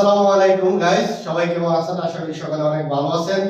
আসসালামু আলাইকুম গাইস, সবাই কেমন আছেন? আশা করি সকালে অনেক ভালো আছেন।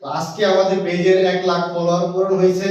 তো আজকে আমাদের পেজের 1 লাখ ফলোয়ার পূরণ হয়েছে।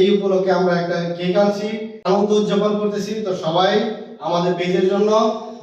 এই উপলক্ষে আমরা একটা কেক আনছি, আনন্দ উদযাপন করতেছি। তো সবাই আমাদের পেজের জন্য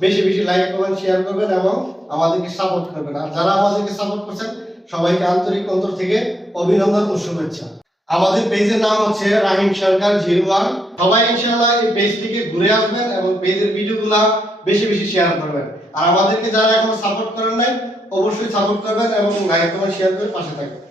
বেশি বেশি লাইক কমেন্ট শেয়ার করবেন এবং আমাদেরকে সাপোর্ট করবেন। আর যারা আমাদেরকে সাপোর্ট করছেন সবাইকে আন্তরিক অন্তর থেকে অভিনন্দন ও শুভেচ্ছা। আমাদের পেজের নাম হচ্ছে রাহিম সরকার 01। সবাই ইনশাআল্লাহ এই পেজটিকে ঘুরে আসবেন এবং পেজের ভিডিওগুলো বেশি বেশি শেয়ার করবেন। আর আমাদেরকে যারা এখনো সাপোর্ট করেন নাই অবশ্যই সাপোর্ট করবেন এবং লাইক কমেন্ট শেয়ার করে পাশে থাকবেন।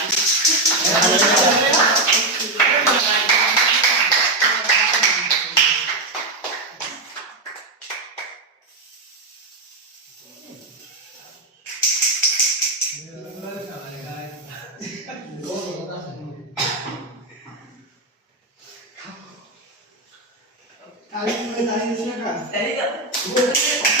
Ahí está, ahí está acá.